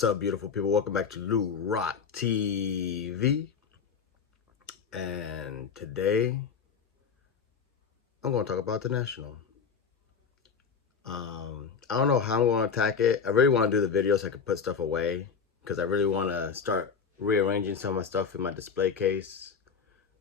What's up, beautiful people? Welcome back to Lou Rock TV. And today, I'm going to talk about the National. I don't know how I'm going to attack it. I really want to do the video so I can put stuff away, because I really want to start rearranging some of my stuff in my display case.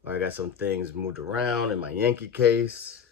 I got some things moved around in my Yankee case.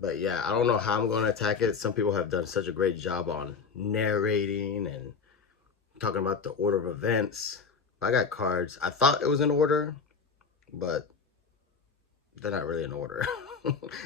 But yeah, I don't know how I'm going to attack it. Some people have done such a great job on narrating and talking about the order of events. I got cards. I thought it was in order, but they're not really in order.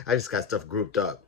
I just got stuff grouped up.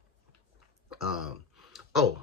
Oh,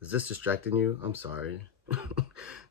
is this distracting you? I'm sorry.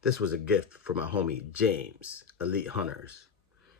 This was a gift from my homie James, Elite Hunters.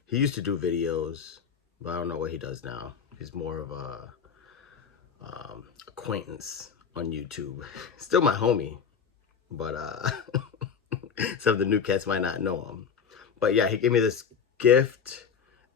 He used to do videos, but I don't know what he does now. He's more of a acquaintance on YouTube. Still my homie, but some of the new cats might not know him. But yeah, he gave me this gift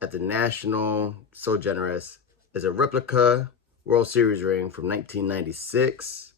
at the National. So generous. It's a replica World Series ring from 1996.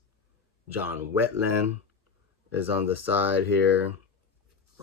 John Wetland is on the side here.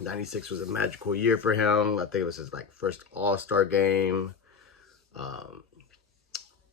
96 was a magical year for him. I think it was his first All-Star game.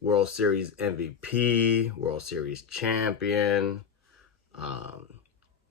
World Series MVP, World Series champion.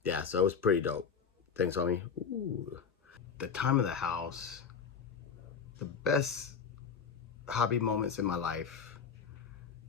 Yeah, so it was pretty dope. Thanks, homie. Ooh. The time of the house, the best hobby moments in my life,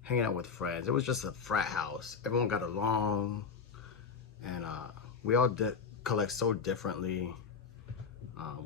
hanging out with friends. It was just a frat house. Everyone got along, and we all collect so differently.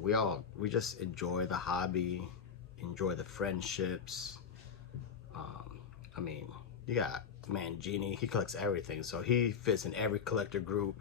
We just enjoy the hobby, enjoy the friendships. I mean, you got Mangini, he collects everything, so he fits in every collector group.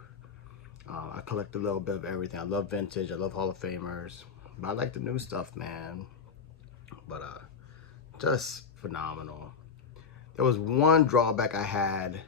I collect a little bit of everything. I love vintage, I love Hall of Famers, but I like the new stuff, man. But just phenomenal. There was one drawback I had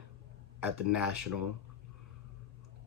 at the National,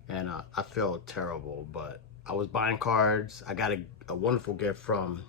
and I felt terrible, but I was buying cards. I got a wonderful gift from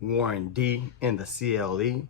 Warren D in the CLE.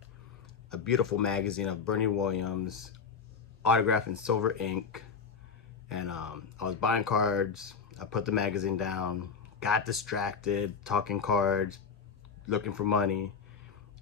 A beautiful magazine of Bernie Williams, autographed in silver ink. And I was buying cards. I put the magazine down, got distracted, talking cards, looking for money.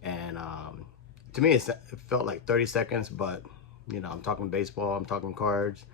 And to me, it felt like 30 seconds, but you know, I'm talking baseball, I'm talking cards.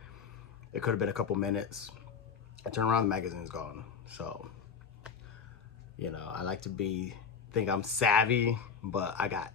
It could have been a couple minutes. I turn around, the magazine's gone. So, you know, I like to think I'm savvy, but I got.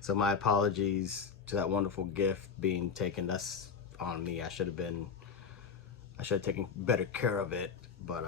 So my apologies to that wonderful gift being taken. That's on me. I should have taken better care of it. But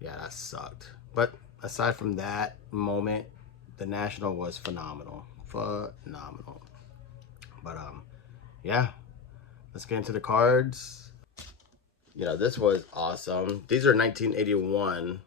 yeah, that sucked. But aside from that moment, the National was phenomenal. But yeah, let's get into the cards. You know, this was awesome. These are 1981,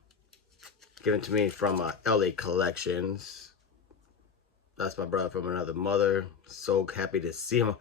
given to me from LA Collections. That's my brother from another mother. So happy to see him.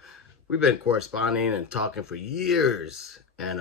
We've been corresponding and talking for years. And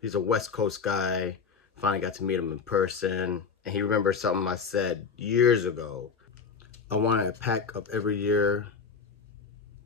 he's a West Coast guy. Finally got to meet him in person. And he remembers something I said years ago. I wanted a pack of every year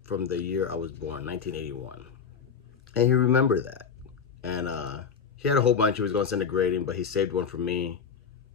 from the year I was born, 1981. And he remembered that. And he had a whole bunch he was going to send to grading, but he saved one for me.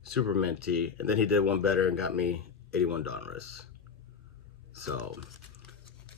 Super minty. And then he did one better and got me 81 Donruss. So,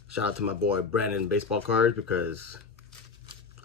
shout out to my boy Brandon Baseball Cards, because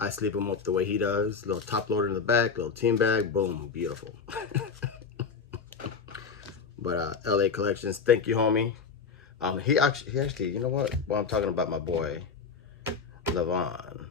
I sleep him up the way he does. Little top loader in the back, little team bag, boom, beautiful. But LA Collections, thank you, homie. He actually, you know what? While I'm talking about my boy Levon,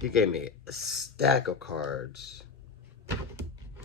he gave me a stack of cards.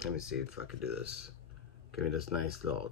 Let me see if I could do this. Give me this nice little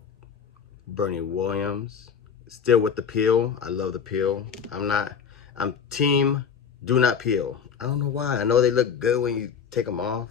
Bernie Williams. Still with the peel. I love the peel. I'm team do not peel. I don't know why. I know they look good when you take them off.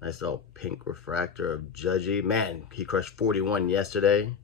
Nice little pink refractor of Judgy. Man, he crushed 41 yesterday.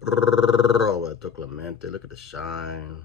Roberto Clemente. Look at the shine.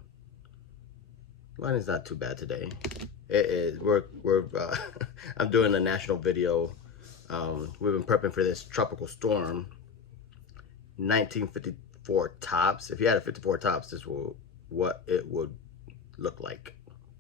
Mine is not too bad today. It is. I'm doing a National video. We've been prepping for this tropical storm. 1954 tops. If you had a 54 tops, this will what it would look like.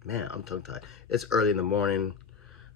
Man, I'm tongue-tied. It's early in the morning.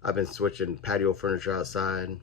I've been switching patio furniture outside.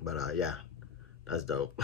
But yeah, that's dope.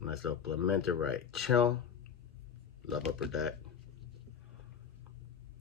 Nice little Clemente right chill. Love upper deck.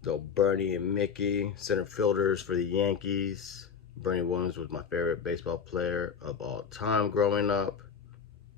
Little Bernie and Mickey, center fielders for the Yankees. Bernie Williams was my favorite baseball player of all time growing up.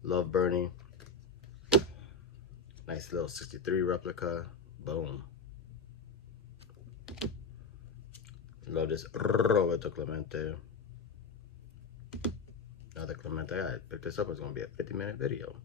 Love Bernie. Nice little 63 replica. Boom. Love this Roberto Clemente. Another Clemente. I picked this up. It's going to be a 50-minute video.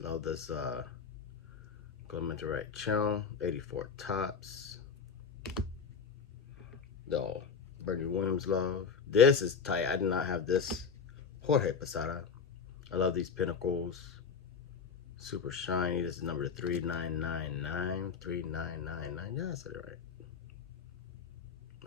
Love this Clemente right channel. 84 tops. No, Bernie Williams love. This is tight. I did not have this. Jorge Posada. I love these pinnacles. Super shiny. This is number 3999. 3999. Yeah, I said it right.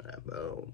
Alright, boom.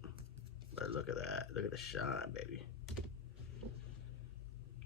But look at that. Look at the shine, baby.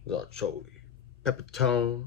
Little Choi. Peppertone.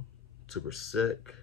Super sick.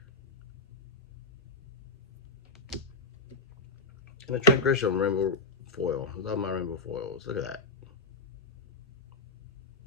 And the Trent Grisham rainbow foil. Love my rainbow foils. Look at that.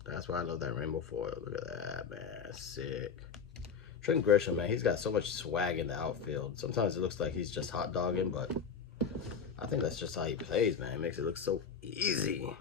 That's why I love that rainbow foil. Look at that, man. Sick. Trent Grisham, man, he's got so much swag in the outfield. Sometimes it looks like he's just hot dogging, but I think that's just how he plays, man. It makes it look so easy.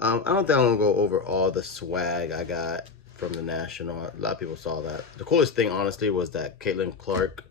I don't think I'm going to go over all the swag I got from the National. A lot of people saw that. The coolest thing, honestly, was that Caitlyn Clark.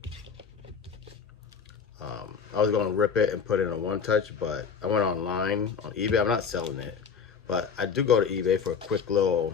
I was going to rip it and put it in a one-touch, but I went online on eBay. I'm not selling it, but I do go to eBay for a quick little,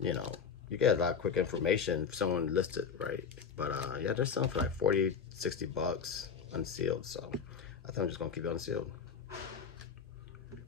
you know, you get a lot of quick information if someone lists it right. But yeah, they're selling for like 40, 60 bucks unsealed. So I think I'm just gonna keep it unsealed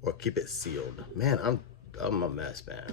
or keep it sealed. Man, I'm a mess, man.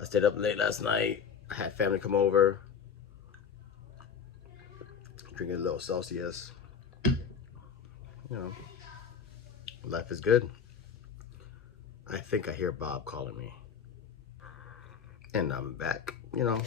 I stayed up late last night. I had family come over, drinking a little Celsius. You know, life is good. I think I hear Bob calling me. And I'm back, you know,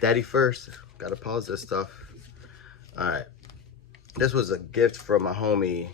daddy first. Gotta pause this stuff. All right. This was a gift from my homie,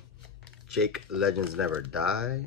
Jake Legends Never Die.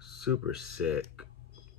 Super sick.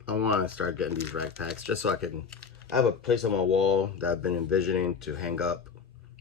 I want to start getting these rack packs just so I have a place on my wall that I've been envisioning to hang up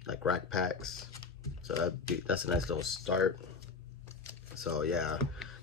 like rack packs. So that's a nice little start. So yeah,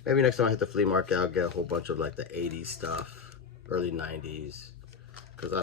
maybe next time I hit the flea market, I'll get a whole bunch of like the 80s stuff, early 90s, because I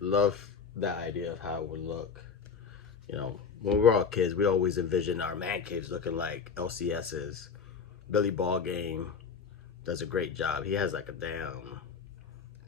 love that idea of how it would look. You know, when we were all kids, we always envisioned our man caves looking like LCS's. Billy Ballgame does a great job. He has like a damn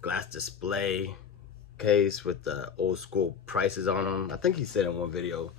glass display case with the old school prices on them. I think he said in one video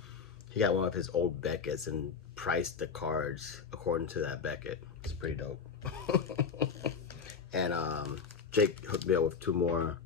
he got one of his old Beckett's and priced the cards according to that Beckett. It's pretty dope. And Jake hooked me up with 2 more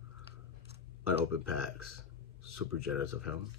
unopened packs. Super generous of him.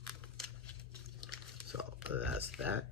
So that's that.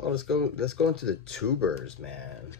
Oh, let's go into the tubers, man.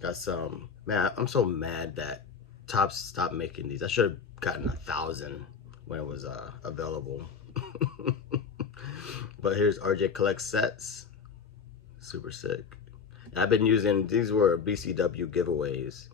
Got some, man, I'm so mad that Topps stopped making these. I should have gotten 1,000 when it was available. But here's RJ Collect sets. Super sick. And I've been using, these were BCW giveaways.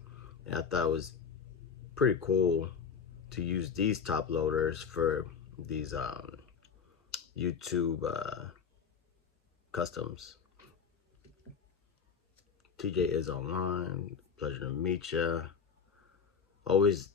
And I thought it was pretty cool to use these top loaders for these YouTube customs. TJ is online. Pleasure to meet ya. Always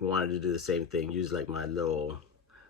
wanted to do the same thing. Use like my little,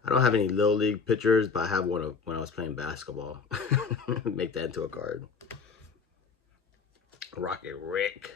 I don't have any Little League pictures, but I have one of when I was playing basketball. Make that into a card. Rocket Rick.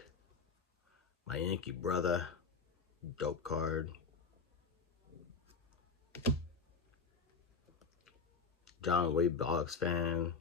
My Yankee brother. Dope card. John Wayne Boggs fan.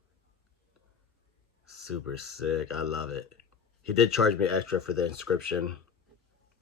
Super sick. I love it. He did charge me extra for the inscription.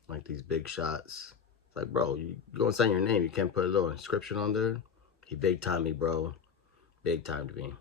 Like these big shots. It's like, bro, you go and sign your name. You can't put a little inscription on there. He big timed me, bro. Big timed me.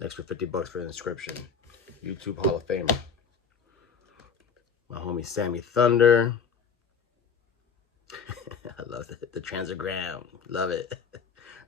Extra 50 bucks for the inscription. YouTube Hall of Famer. My homie Sammy Thunder. I love it. The Transagram. Love it.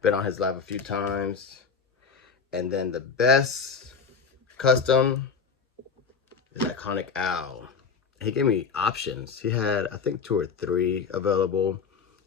Been on his live a few times. And then the best custom is Iconic Owl. He gave me options. He had, I think, 2 or 3 available.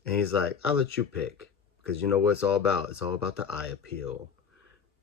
And he's like, I'll let you pick. Because you know what it's all about. It's all about the eye appeal.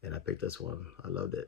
And I picked this one. I loved it.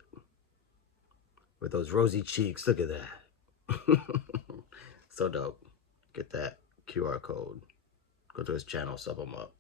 With those rosy cheeks. Look at that. So dope. Get that QR code. Go to his channel, sub him up.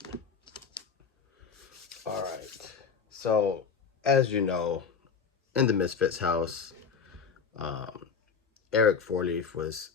All right. So, as you know, in the Misfits house, Eric Forleaf was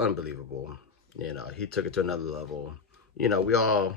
unbelievable. You know, he took it to another level. You know, we all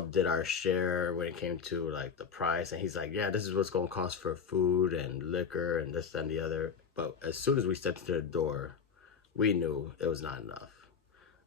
did our share when it came to like the price. And he's like, yeah, this is what's going to cost for food and liquor and this, that, and the other. But as soon as we stepped into the door, we knew it was not enough.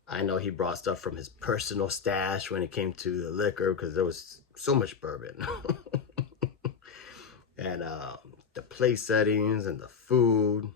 I know he brought stuff from his personal stash when it came to the liquor because there was so much bourbon. And the place settings and the food.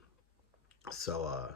So,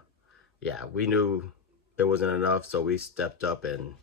yeah, we knew it wasn't enough, so we stepped up and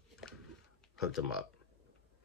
hooked him up.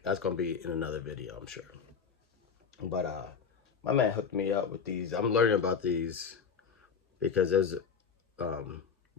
That's going to be in another video, I'm sure. But my man hooked me up with these. I'm learning about these because there's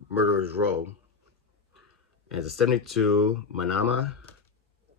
Murderer's Row. And it's a 72 Manama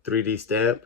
3D stamp.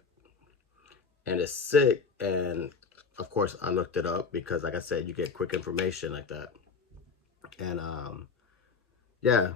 And it's sick. And of course, I looked it up because, like I said, you get quick information like that. And yeah,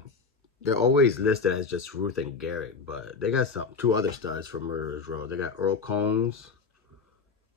they're always listed as just Ruth and Garrett, but they got 2 other studs from Murderer's Row. They got Earl Combs,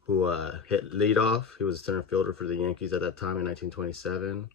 who hit leadoff. He was a center fielder for the Yankees at that time in 1927,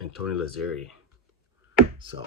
and Tony Lazzeri. So,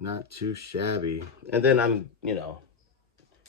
not too shabby. And then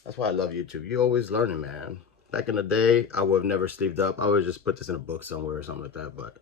that's why I love YouTube. You're always learning, man. Back in the day, I would have never sleeved up. I would just put this in a book somewhere or something like that. But,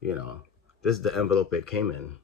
this is the envelope it came in.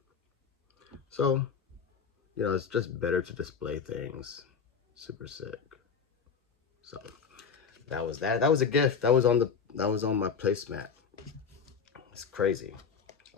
So, it's just better to display things. Super sick. So, that was that. That was a gift. That was on my placemat. It's crazy.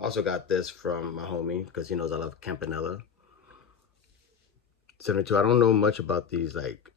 Also got this from my homie because he knows I love Campanella. 72. I don't know much about these like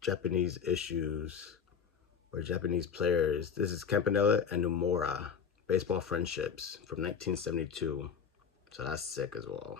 Japanese issues or Japanese players. This is Campanella and Nomura, Baseball Friendships from 1972. So that's sick as well.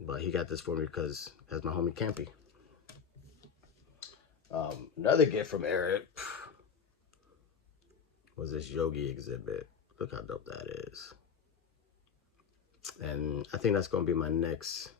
But he got this for me because that's my homie Campy. Another gift from Eric was this Yogi exhibit. Look how dope that is. And I think that's going to be my next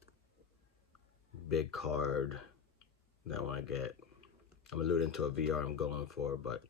big card that I want to get. I'm alluding to a VR I'm going for, but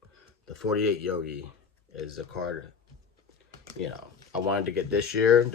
the 48 Yogi is a card, I wanted to get this year.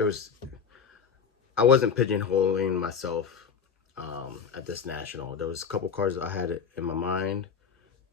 I wasn't pigeonholing myself at this national. There was a couple cards that I had in my mind,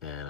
and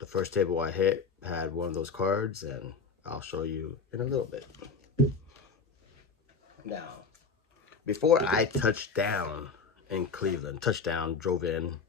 the first table I hit had one of those cards, and I'll show you in a little bit. Now, before I touched down in Cleveland, drove in,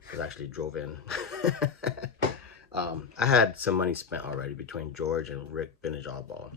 because I actually drove in. I had some money spent already between George and Rick Vintage Oddball.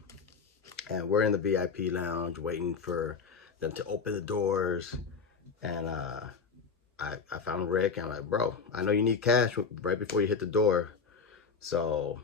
And we're in the VIP lounge waiting for them to open the doors. And I found Rick and I'm like, bro, I know you need cash right before you hit the door. So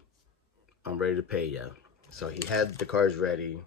I'm ready to pay you. So he had the cards ready.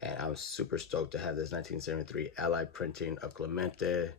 And I was super stoked to have this 1973 Allied printing of Clemente.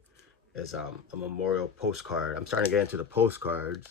It's a memorial postcard. I'm starting to get into the postcards.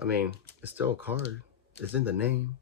I mean, it's still a card. It's in the name.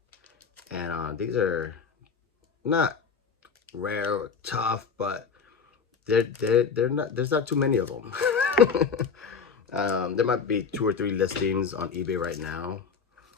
And these are not rare or tough, but they're not. There's not too many of them. There might be 2 or 3 listings on eBay right now,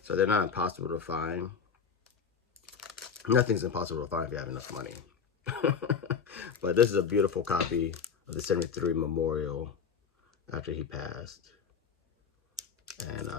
so they're not impossible to find. Nothing's impossible to find if you have enough money. But this is a beautiful copy of the 73 Memorial after he passed. And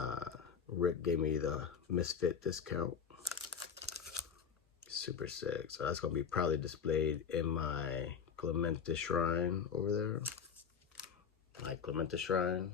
Rick gave me the Misfit discount. Super sick. So that's going to be probably displayed in my Clemente shrine over there. My Clemente shrine.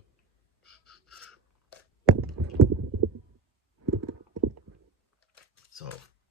So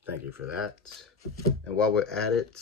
Thank you for that. And while we're at it,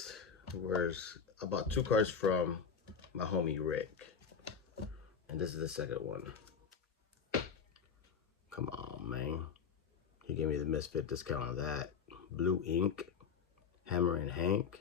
I bought 2 cards from my homie Rick. And this is the second one. Come on, man. He gave me the Misfit discount on that. Blue Ink, Hammer and Hank.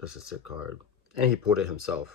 Just a sick card. And he pulled it himself.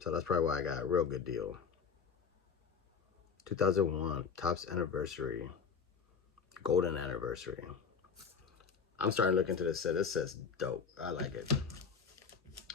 So that's probably why I got a real good deal. 2001, Topps Anniversary. Golden Anniversary. I'm starting to look into this set. This says dope. I like it.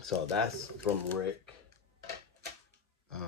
So that's from Rick.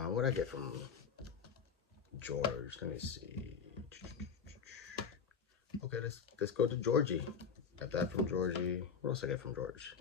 What did I get from George? Let me see. Okay, let's go to Georgie. Got that from Georgie. What else I get from George?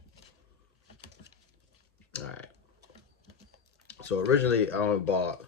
All right. So originally I only bought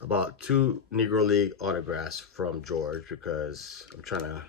about 2 Negro League autographs from George because I'm trying to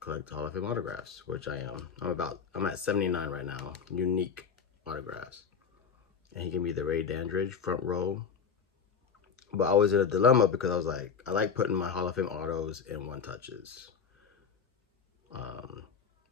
collect Hall of Fame autographs, which I am. I'm at 79 right now, unique autographs. And he gave me the Ray Dandridge front row. But I was in a dilemma because I was like, I like putting my Hall of Fame autos in one touches.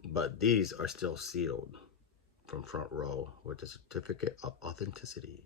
But these are still sealed from front row with a certificate of authenticity.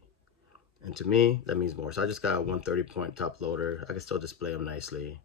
And to me, that means more. So I just got a 130 point top loader. I can still display them nicely.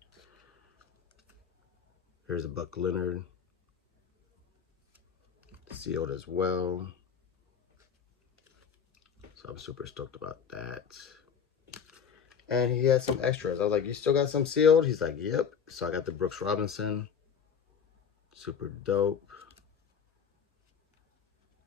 Here's a Buck Leonard. Sealed as well. So I'm super stoked about that. And he had some extras. I was like, you still got some sealed? He's like, yep. So I got the Brooks Robinson. Super dope.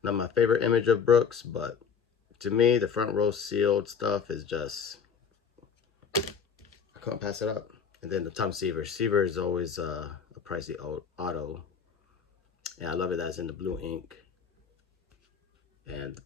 Not my favorite image of Brooks, but to me, the front row sealed stuff is just, I couldn't pass it up. And then the Tom Seaver. Seaver is always a pricey auto. And I love it that it's in the blue ink. And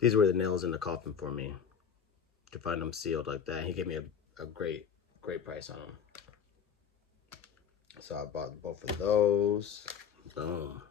these were the nails in the coffin for me to find them sealed like that. He gave me a great price on them. So I bought both of those. Boom.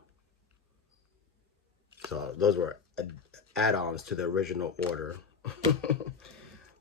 So those were add-ons to the original order.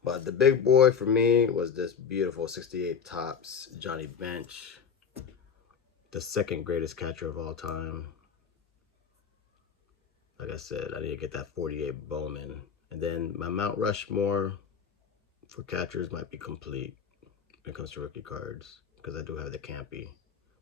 But the big boy for me was this beautiful 68 Topps Johnny Bench. The second greatest catcher of all time. Like I said, I need to get that 48 Bowman. And then my Mount Rushmore for catchers might be complete when it comes to rookie cards, because I do have the Campy.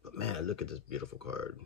But man, look at this beautiful card.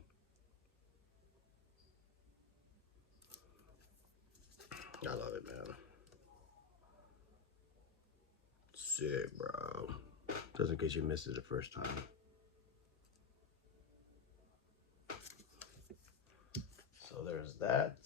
I love it, man. Sick, bro. Just in case you missed it the first time. So there's that.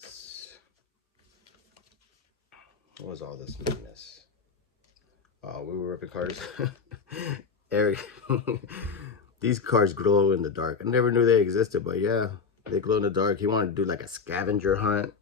What was all this madness? We were ripping cards. Eric, these cards glow in the dark. I never knew they existed, but yeah, they glow in the dark. He wanted to do like a scavenger hunt.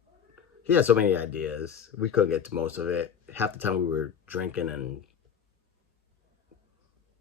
He had so many ideas. We couldn't get to most of it. Half the time we were drinking and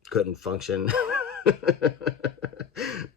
couldn't function.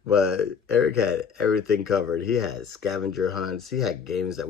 But Eric had everything covered. He had scavenger hunts. He had games that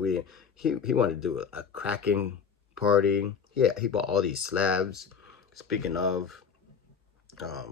he wanted to do a cracking party. Yeah, he bought all these slabs. Speaking of,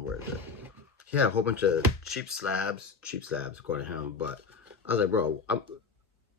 where is it? He had a whole bunch of cheap slabs according to him. But I was like, bro,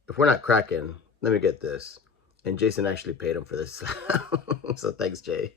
if we're not cracking, let me get this. And Jason actually paid him for this slab. So thanks, Jay.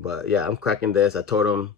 But yeah, I'm cracking this. I told him,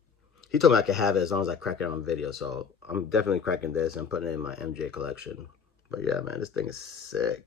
he told me I could have it as long as I crack it on video. So I'm definitely cracking this and putting it in my MJ collection. But yeah, man, this thing is sick.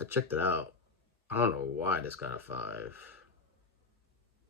I checked it out. I don't know why this got a 5.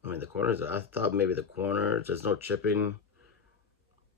I mean, the corners, I thought maybe the corners, there's no chipping.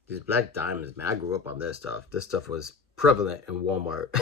These black diamonds, man, I grew up on this stuff. This stuff was prevalent in Walmart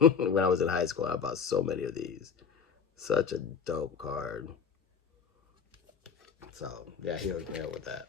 when I was in high school. I bought so many of these. Such a dope card. So, yeah, he hooked me up with that.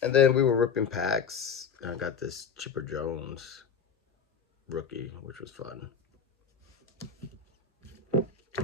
And then we were ripping packs. And I got this Chipper Jones rookie, which was fun.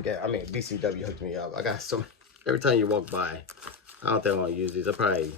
Yeah, I mean, BCW hooked me up. I got some, every time you walk by, I don't think I want to use these. I'll probably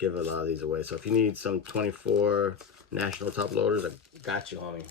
give a lot of these away. So if you need some 24 national top loaders, I got you, homie.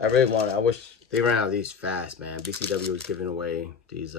I really want. I wish they ran out of these fast, man. BCW was giving away these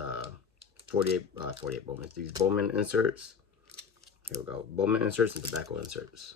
48 Bowman. These Bowman inserts. Here we go. Bowman inserts and tobacco inserts.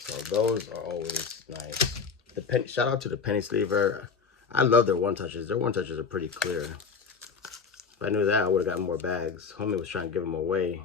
So those are always nice. Shout out to the penny sleever. I love their one touches. Their one touches are pretty clear. If I knew that, I would have gotten more bags. Homie was trying to give them away.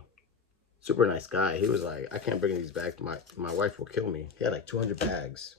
Super nice guy. He was like, I can't bring these back. My wife will kill me. He had like 200 bags.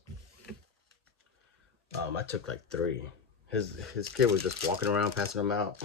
I took like 3. His kid was just walking around passing them out.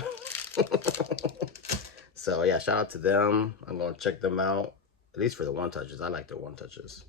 So yeah, shout out to them. I'm gonna check them out, at least for the one touches. I like the one touches.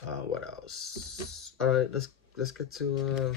What else? All right, let's get to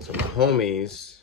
so my homies,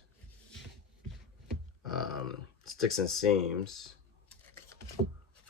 Sticks and Seams,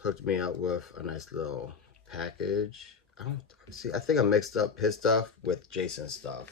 hooked me up with a nice little package. I think I mixed up his stuff with Jason's stuff.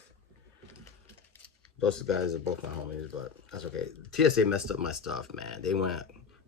Those guys are both my homies, but that's okay. TSA messed up my stuff, man. They went,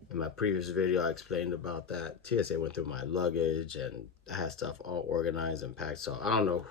in my previous video, I explained about that. TSA went through my luggage, and I had stuff all organized and packed. So I don't know,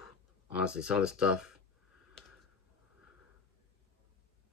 honestly, some of the stuff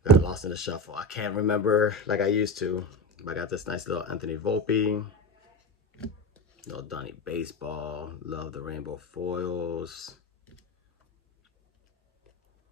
got lost in the shuffle. I can't remember like I used to. I got this nice little Anthony Volpe, little Donnie Baseball. Love the rainbow foils.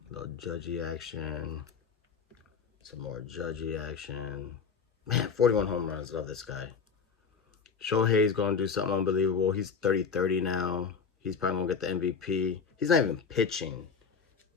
Little Judgy action. Some more Judgy action. Man, 41 home runs. Love this guy. Shohei's going to do something unbelievable. He's 30-30 now. He's probably going to get the MVP. He's not even pitching.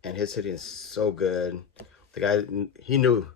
And his hitting is so good. The guy, he knew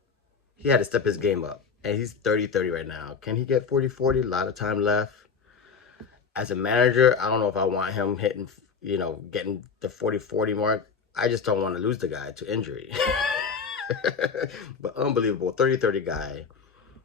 he had to step his game up. And he's 30-30 right now. Can he get 40-40? A lot of time left. As a manager, I don't know if I want him hitting, getting the 40-40 mark. I just don't want to lose the guy to injury. But unbelievable. 30-30 guy.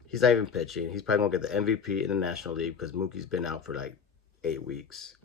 He's not even pitching. He's probably going to get the MVP in the National League because Mookie's been out for like 8 weeks.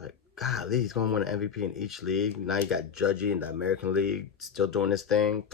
Like, golly, he's going to win an MVP in each league. Now you got Judgy in the American League still doing his thing.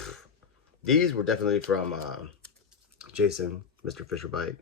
These were definitely from Jason, Mr. Fisherbite.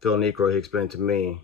Phil Necro, he explained to me,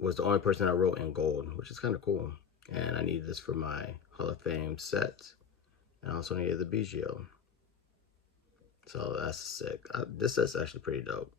was the only person I wrote in gold, which is kind of cool. And I need this for my Hall of Fame set. And I also needed the BGO. So that's sick. This set's actually pretty dope.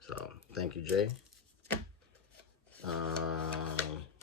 So thank you, Jay.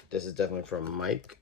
This is definitely from Mike.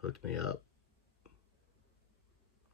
Hooked me up.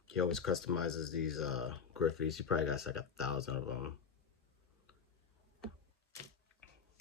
He always customizes these Griffies. He probably got like 1,000 of them.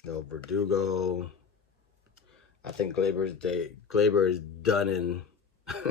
No Verdugo. I think Glaber is done in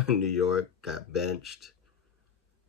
New York. Got benched.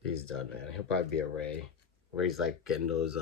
He's done, man. He'll probably be a Ray. Ray's like getting those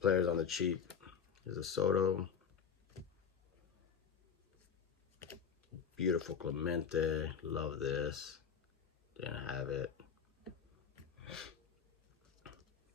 players on the cheap. There's a Soto. Beautiful Clemente. Love this. Didn't have it.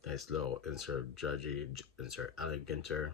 Nice little insert Judgy. Insert Alec Ginter.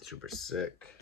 Super sick.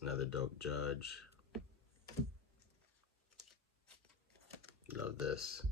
Another dope Judge. Love this.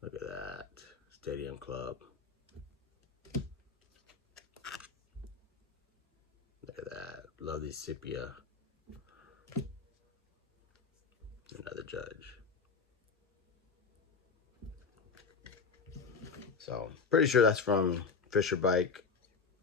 Look at that. Stadium Club. Look at that. Love these sepia. Another Judge. So, pretty sure that's from Fisher Bike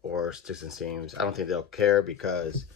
or Sticks and Seams. I don't think they'll care because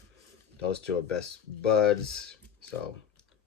those two are best buds. So,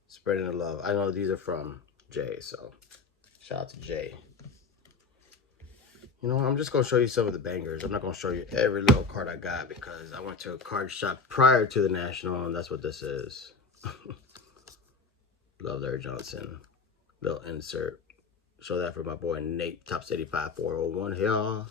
spreading the love. I know these are from Jay, so shout out to Jay. You know, I'm just going to show you some of the bangers. I'm not going to show you every little card I got because I went to a card shop prior to the National, and that's what this is. Love Larry Johnson. Little insert. Show that for my boy Nate, Tops 85 401 here.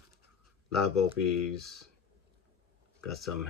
Live Opie's. Got some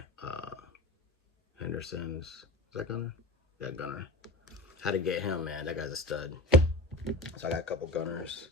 Hendersons. Is that Gunner? Yeah, Gunner. How to get him, man. That guy's a stud. So I got a couple Gunners.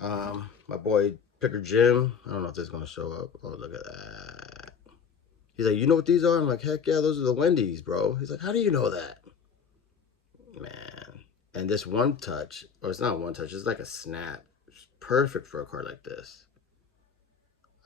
My boy Picker Jim. I don't know if this is gonna show up. Oh, look at that. He's like, you know what these are? I'm like, heck yeah, those are the Wendy's, bro. He's like, how do you know that? Man. And this one touch, or it's not one touch, it's like a snap. It's perfect for a card like this.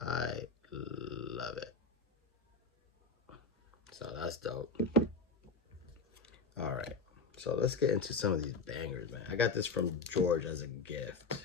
I love it. So that's dope. All right, so let's get into some of these bangers, man. I got this from George as a gift.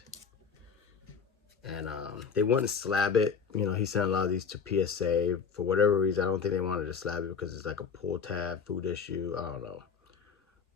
And they wouldn't slab it. You know, he sent a lot of these to PSA. For whatever reason, I don't think they wanted to slab it because it's like a pull tab, food issue. I don't know.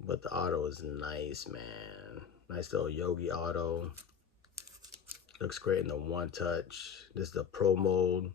But the auto is nice, man. Nice little Yogi auto. Looks great in the one touch. This is the pro mode.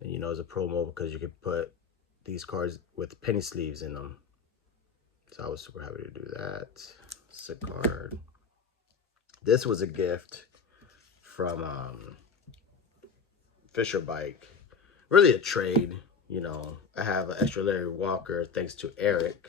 And you know it's a pro mode because you can put these cards with penny sleeves in them. So I was super happy to do that. Sick card. This was a gift from Fisher Bike. Really a trade, you know. I have an extra Larry Walker thanks to Eric,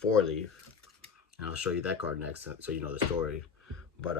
4-leaf. And I'll show you that card next so you know the story. But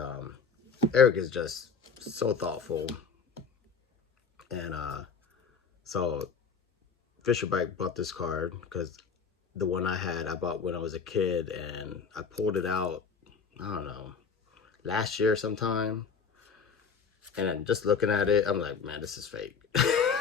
Eric is just so thoughtful. And so Fisher Bike bought this card because the one I had I bought when I was a kid, and I pulled it out, I don't know, last year sometime. And then just looking at it, I'm like, man, this is fake.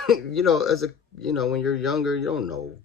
You know, when you're younger, you don't know.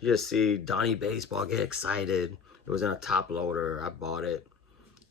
You just see Donnie Baseball, get excited. It was in a top loader. I bought it.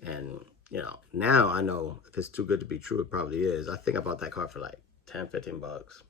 And, you know, now I know if it's too good to be true, it probably is. I think I bought that card for like 10, 15 bucks.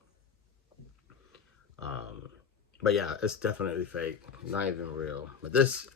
But yeah, it's definitely fake. Not even real. But this,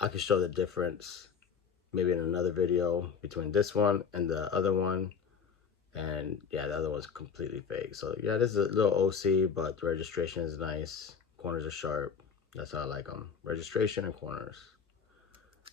I can show the difference maybe in another video between this one and the other one. And yeah, the other one's completely fake. So yeah, this is a little OC, but the registration is nice. Corners are sharp. That's how I like them. Registration and corners.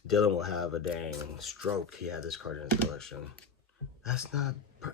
Dylan will have a dang stroke. He had this card in his collection.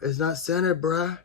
It's not centered, bruh.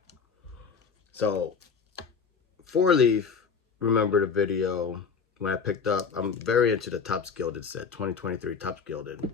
So 4-leaf, remember the video when I picked up, I'm very into the Topps Gilded set, 2023 Topps Gilded.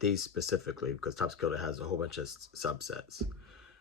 These specifically, because Topps Gilded has a whole bunch of subsets.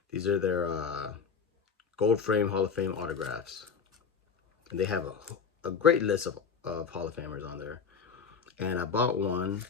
These are their gold frame Hall of Fame autographs. And they have a great list of Hall of Famers on there. And I bought one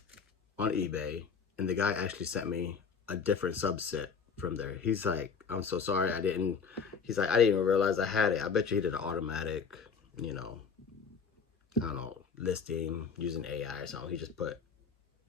on eBay, and the guy actually sent me a different subset from there. He's like, I'm so sorry, he's like, I didn't even realize I had it. I bet you he did an automatic, you know, I don't know, listing using AI or something. He just put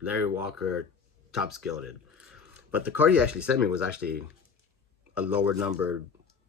Larry Walker, Topps Gilded. But the card he actually sent me was actually a lower numbered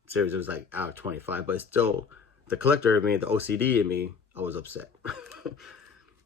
series. It was like out of 25, but it's still, the collector in me, the OCD in me, I was upset.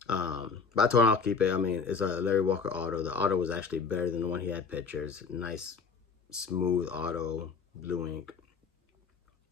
But I told him I'll keep it. I mean, it's a Larry Walker auto. The auto was actually better than the one he had pictures. Nice, smooth auto, blue ink.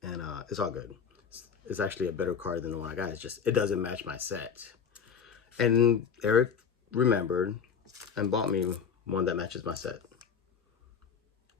And it's all good. It's actually a better card than the one I got. It's just, it doesn't match my set. And Eric remembered and bought me one that matches my set.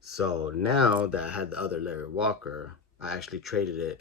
So now that I had the other Larry Walker, I actually traded it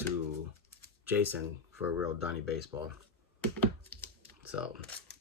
to Jason for a real Donnie Baseball. So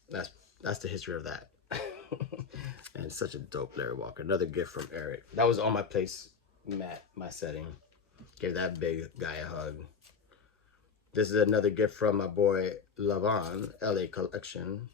that's the history of that. And it's such a dope Larry Walker. Another gift from Eric. That was on my place mat, my setting. Gave that big guy a hug. This is another gift from my boy Lavon, LA Collection.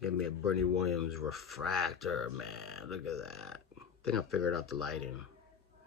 Gave me a Bernie Williams refractor, man. Look at that. I think I figured out the lighting.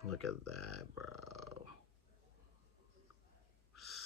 Look at that, bro.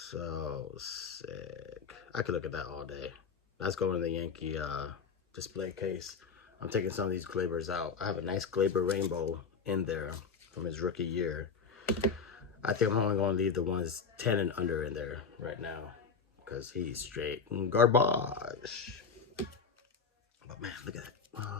So sick. I could look at that all day. That's going in the Yankee display case. I'm taking some of these Glabers out. I have a nice Glaber rainbow in there from his rookie year. I think I'm only going to leave the ones 10 and under in there right now because he's straight garbage. But man, look at that.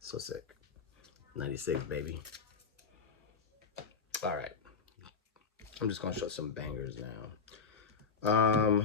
So sick. 96, baby. All right. I'm just going to show some bangers now.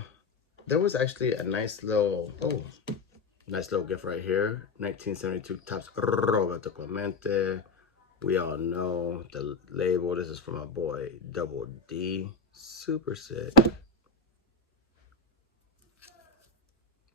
There was actually a nice little gift right here. 1972 Topps Roberto Clemente. We all know the label. This is from my boy Double D. Super sick.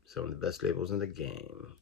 Some of the best labels in the game.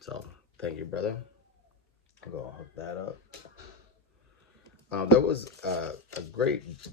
So, thank you, brother. I'll go hook that up. There was a great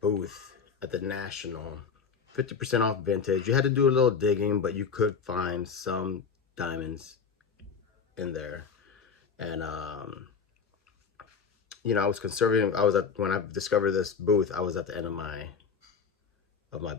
booth at the National. 50% off vintage. You had to do a little digging, but you could find some diamonds in there. And you know, I was conservative. When I discovered this booth, I was at the end of my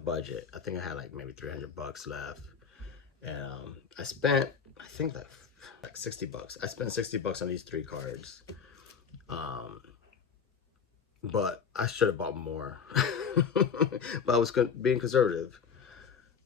budget. I think I had like maybe $300 left. And I spent, I think like $60. I spent $60 on these 3 cards. But I should have bought more. But I was being conservative.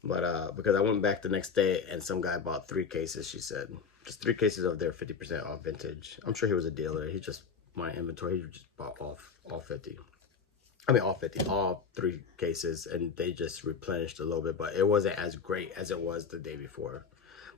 But because I went back the next day and some guy bought 3 cases, she said. Just 3 cases of their 50% off vintage. I'm sure he was a dealer. He just wanted inventory. He just bought all 50. I mean, all 50, all 3 cases, and they just replenished a little bit, but it wasn't as great as it was the day before.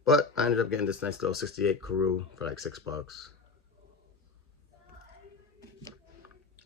But I ended up getting this nice little 68 Carew for like $6.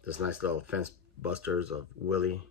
This nice little fence busters of Willie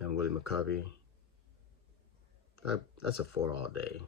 and Willie McCovey. That's a 4 all day.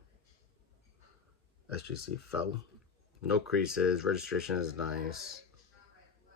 SGC fell. No creases. Registration is nice.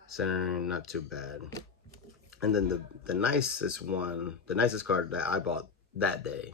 Centering, not too bad. And then the nicest one, the nicest card that I bought that day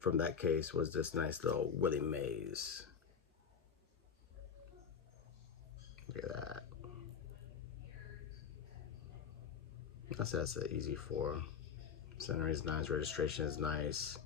from that case was this nice little Willie Mays. Look at that. That's an easy 4. Centering is nice. Registration is nice.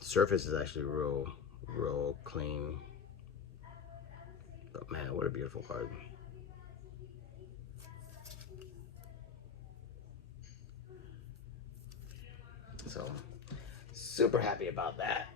Surface is actually real clean. But man, what a beautiful card. So, super happy about that.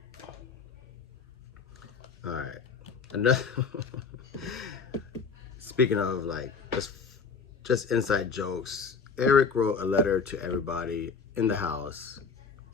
All right. Another speaking of like just inside jokes, Eric wrote a letter to everybody in the house,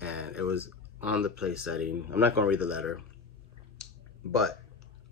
and it was on the place setting. I'm not gonna read the letter, but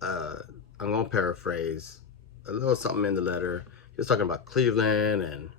I'm gonna paraphrase a little something in the letter. He was talking about Cleveland,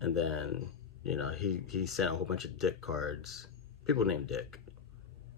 and then, you know, he sent a whole bunch of Dick cards, people named Dick,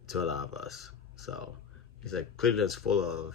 to a lot of us. So he said Cleveland's full of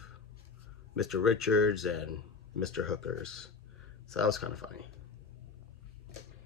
Mr. Richards and Mr. Hookers. So that was kind of funny.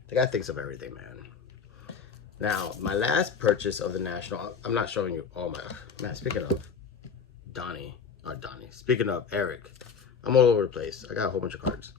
The guy thinks of everything, man. Now, my last purchase of the National, I'm not showing you all my, man, speaking of speaking of Eric, I'm all over the place. I got a whole bunch of cards.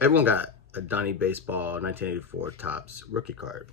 Everyone got a Donnie Baseball 1984 Topps rookie card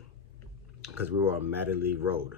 because we were on Madley Road.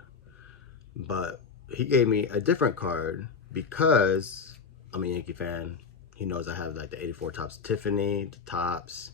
But he gave me a different card because I'm a Yankee fan. He knows I have like the 84 Topps Tiffany, the Topps.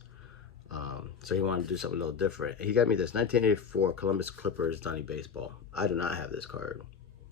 So he wanted to do something a little different. He got me this 1984 Columbus Clippers Donnie Baseball. I do not have this card.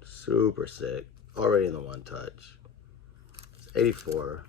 Super sick. Already in the one touch. It's 84.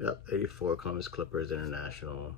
Yep, 84 Columbus Clippers International.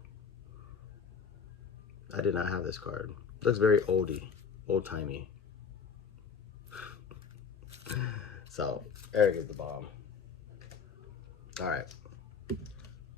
I did not have this card. Looks very old-timey. So, Eric is the bomb. All right.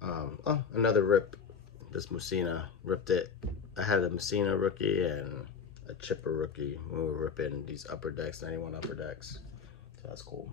Oh, another rip. This Mussina, ripped it. I had a Mussina rookie and a Chipper rookie when we were ripping these upper decks, 91 upper decks. So that's cool.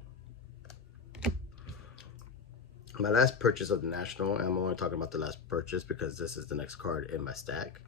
My last purchase of the National, and I'm only talking about the last purchase because this is the next card in my stack.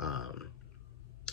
I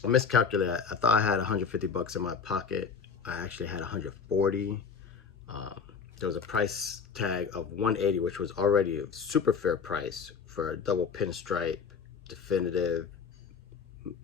miscalculated. I thought I had $150 in my pocket. I actually had 140. There was a price tag of 180, which was already a super fair price for a double pinstripe definitive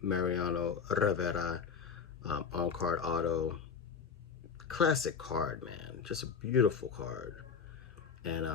Mariano Rivera on card auto. Classic card, man. Just a beautiful card. And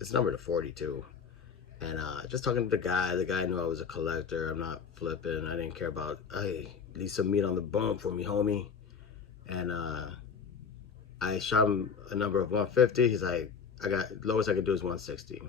it's numbered to 42. And just talking to the guy knew I was a collector. I'm not flipping. I didn't care about, hey, leave some meat on the bone for me, homie. And I shot him a number of 150. He's like, lowest I could do is 160.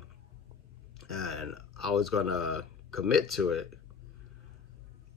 And I was gonna commit to it.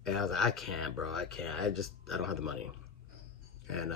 And I was like, I can't, bro, I can't. I don't have the money. And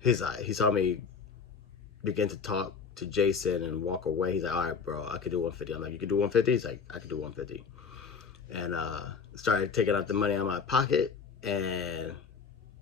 he's like, he saw me begin to talk to Jason and walk away. He's like, all right, bro, I could do 150. I'm like, you could do 150? He's like, I could do 150. And started taking out the money out of my pocket and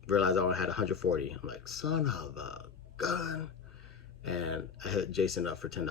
realized I only had 140. I'm like, son of a gun. And I hit Jason up for $10.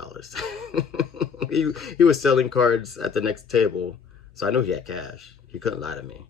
He was selling cards at the next table, so I knew he had cash. He couldn't lie to me.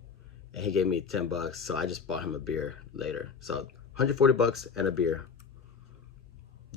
And he gave me $10, so I just bought him a beer later. So $140 and a beer.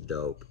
Dope.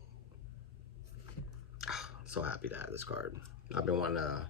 So happy to have this card. I've been wanting a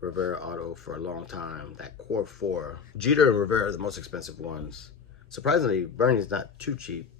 Rivera auto for a long time. That Core 4. Jeter and Rivera are the most expensive ones. Surprisingly, Bernie's not too cheap.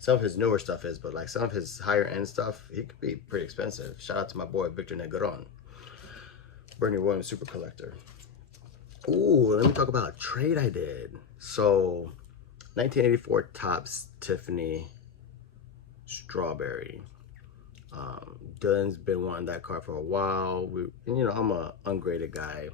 Some of his newer stuff is, but like some of his higher end stuff, he could be pretty expensive. Shout out to my boy Victor Negron, Bernie Williams super collector. Ooh, let me talk about a trade I did. So, 1984 Topps Tiffany Strawberry. Dylan's been wanting that card for a while. And you know, I'm a ungraded guy.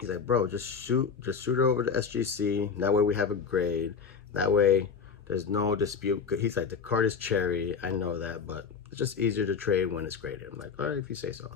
He's like, bro, just shoot it over to SGC. That way we have a grade. That way there's no dispute. He's like, the card is cherry. I know that, but it's just easier to trade when it's graded. I'm like, all right, if you say so.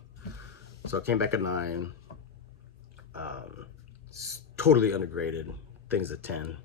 So I came back at 9. Totally undergraded. Things at 10.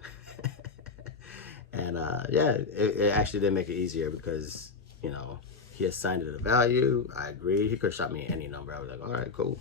And yeah, it actually did make it easier because, you know, he assigned it a value. I agreed. He could have shot me any number. I was like, all right, cool.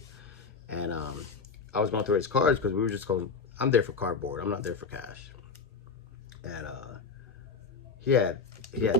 And I was going through his cards because we were just going, I'm there for cardboard. I'm not there for cash. And he had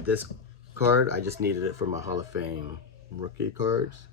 this card. I just needed it for my Hall of Fame rookie cards.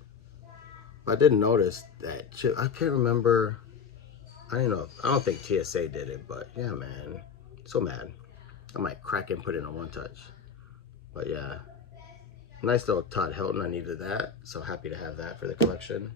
But I didn't notice that. I can't remember. I don't know. I don't think TSA did it, but yeah, man. So mad. I might crack it and put it in a one touch. But yeah. Nice little Todd Helton. I needed that. So happy to have that for the collection.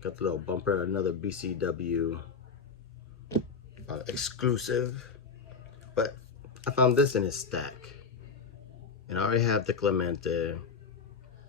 Got the little bumper, another BCW exclusive. But I found this in his stack. And I already have the Clemente.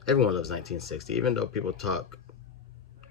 Everyone loves 1960. Even though people talk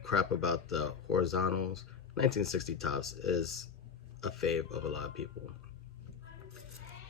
crap about the horizontals, 1960 Topps is a fave of a lot of people.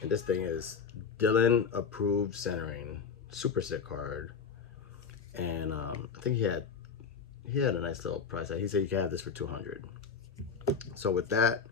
And this thing is Dylan approved centering. Super sick card. And I think he had a nice little price. He said you can have this for $200. So with that,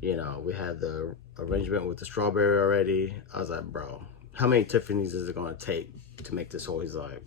you know, we had the arrangement with the strawberry already. I was like, bro, how many Tiffany's is it gonna take to make this whole? He's like,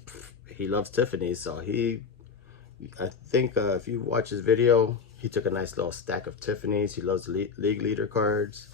he loves Tiffany's, so I think if you watch his video, he took a nice little stack of Tiffany's. He loves league leader cards.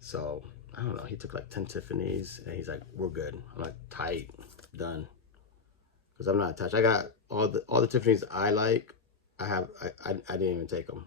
So I don't know, he took like 10 Tiffany's and he's like, we're good. I'm like, tight, done. Because I'm not attached. I got all the Tiffany's I like. I didn't even take them.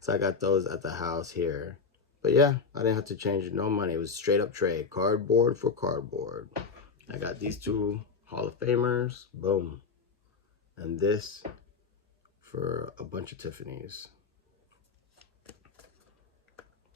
So I got those at the house here. But yeah, I didn't have to change no money. It was straight up trade. Cardboard for cardboard. I got these 2 Hall of Famers. Boom. And this for a bunch of Tiffany's.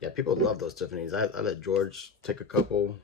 Yeah, people love those Tiffany's. I let George take a couple.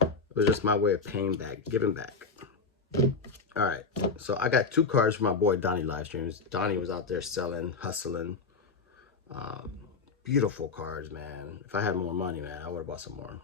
It was just my way of paying back, giving back. All right, so I got 2 cards for my boy Donnie Livestreams. Donnie was out there selling, hustling. Beautiful cards, man. If I had more money, man, I would have bought some more.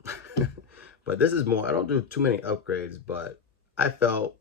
But this is more, I don't do too many upgrades, but I felt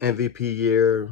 MVP year.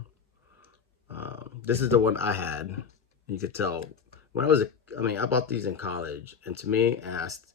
This is the one I had. You could tell when I bought these in college, and to me,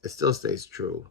it still stays true.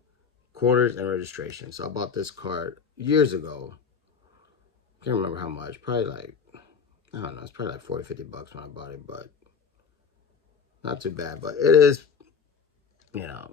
Quarters and registration. So I bought this card years ago. Can't remember how much. Probably like, I don't know. It's probably like 40, 50 bucks when I bought it, but not too bad. But it is, you know,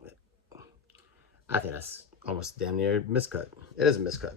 I think that's almost damn near miscut. It is a miscut.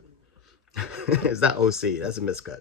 It's not OC. That's a miscut.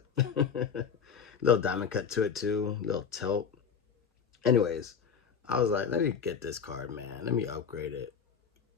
Little diamond cut to it too. Little tilt. Anyways, I was like, let me get this card, man. Let me upgrade it.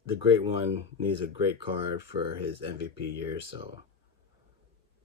The great one needs a great card for his MVP year, so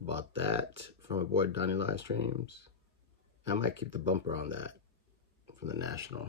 bought that from my boy Donnie Livestreams. I might keep the bumper on that from the National.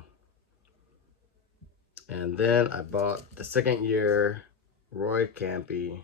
And then I bought the second year Roy Campy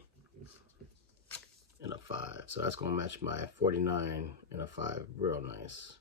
in a 5. So that's going to match my 49 in a 5. Real nice.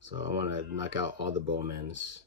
So I want to knock out all the Bowmans,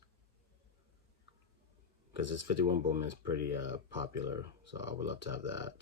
because this 51 Bowman is pretty popular. So I would love to have that.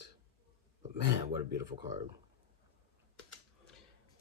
But man, what a beautiful card.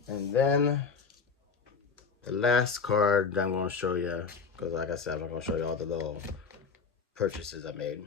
And then the last card that I'm going to show you, because like I said, I'm not going to show you all the little purchases I made,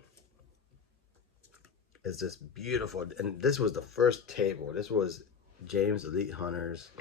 is this beautiful, and this was the first table. This was James Elite Hunter's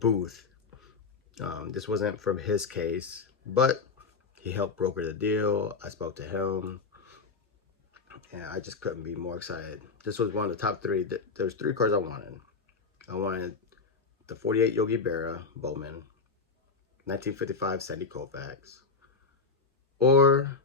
booth. This wasn't from his case, but he helped broker the deal. I spoke to him, And I just couldn't be more excited. This was one of the top three. There's three cars I wanted. I wanted the 48 Yogi Berra Bowman, 1955 Sandy Koufax, or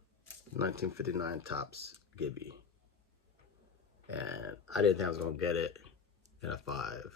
1959 Topps Gibby. And I didn't think I was going to get it in a 5.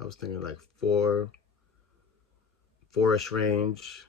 I was thinking like 4-ish range,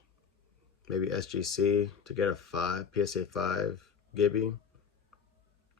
maybe SGC to get a 5, PSA 5 Gibby.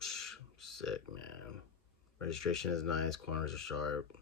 Sick, man. Registration is nice, corners are sharp.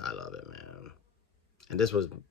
I love it, man. And this wasn't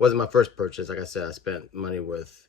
my first purchase. Like I said, I spent money with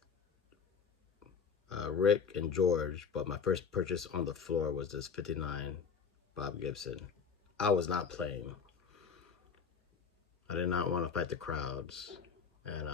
Rick and George, but my first purchase on the floor was this 59 Bob Gibson. I was not playing. I did not want to fight the crowds. And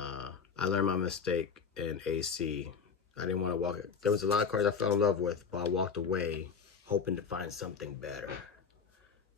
I learned my mistake in AC. I didn't want to walk. There was a lot of cars I fell in love with, but I walked away hoping to find something better.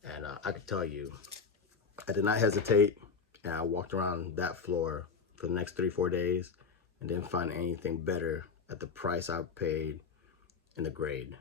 And I could tell you, I did not hesitate. And I walked around that floor for the next 3-4 days and didn't find anything better at the price I paid in the grade.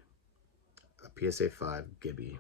A PSA 5 Gibby.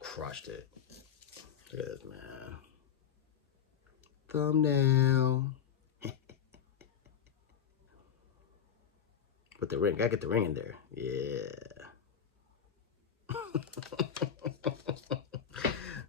Crushed it. Look at this, man. Thumbnail. With the ring. Gotta get the ring in there. Yeah.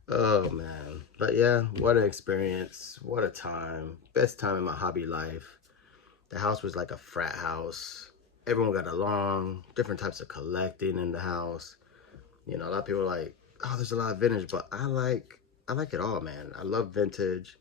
Oh, man. But yeah, what an experience. What a time. Best time in my hobby life. The house was like a frat house. Everyone got along. Different types of collecting in the house. You know, a lot of people are like, oh, there's a lot of vintage, but I like it all, man. I love vintage,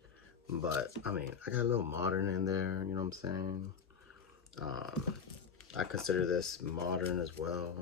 but I mean, I got a little modern in there, you know what I'm saying? I consider this modern as well.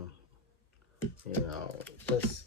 You know, just,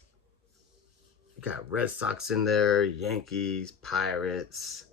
you got Red Sox in there, Yankees, Pirates.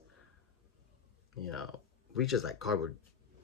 You know, we just like cardboard.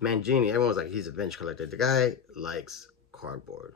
Mangini, everyone was like, he's a vintage collector. The guy likes cardboard.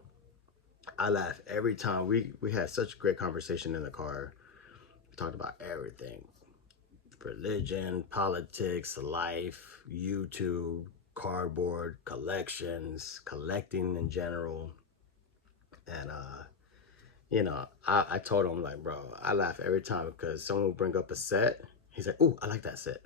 I laugh every time. We had such a great conversation in the car. We talked about everything. Religion, politics, life, YouTube, cardboard, collections, collecting in general. And, you know, I told him, like, bro, I laugh every time because someone will bring up a set. He's like, ooh, I like that set.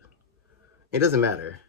It doesn't matter.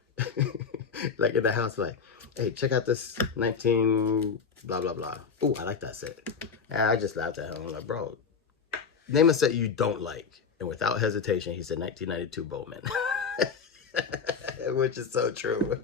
Like in the house, like, hey, check out this 19 blah, blah, blah. Ooh, I like that set. And I just laughed at him. I'm like, bro, name a set you don't like. And without hesitation, he said 1992 Bowman. Which is so true.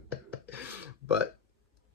But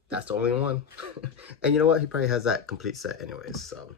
that's the only one. And you know what? He probably has that complete set anyways. So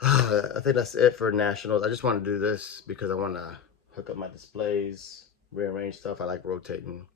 I think that's it for Nationals. I just want to do this because I want to hook up my displays, rearrange stuff. I like rotating.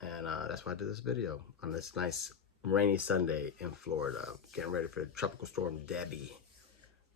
And that's why I did this video on this nice rainy Sunday in Florida. Getting ready for Tropical Storm Debbie.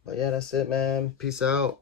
But yeah, that's it, man. Peace out.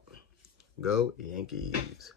Go Yankees.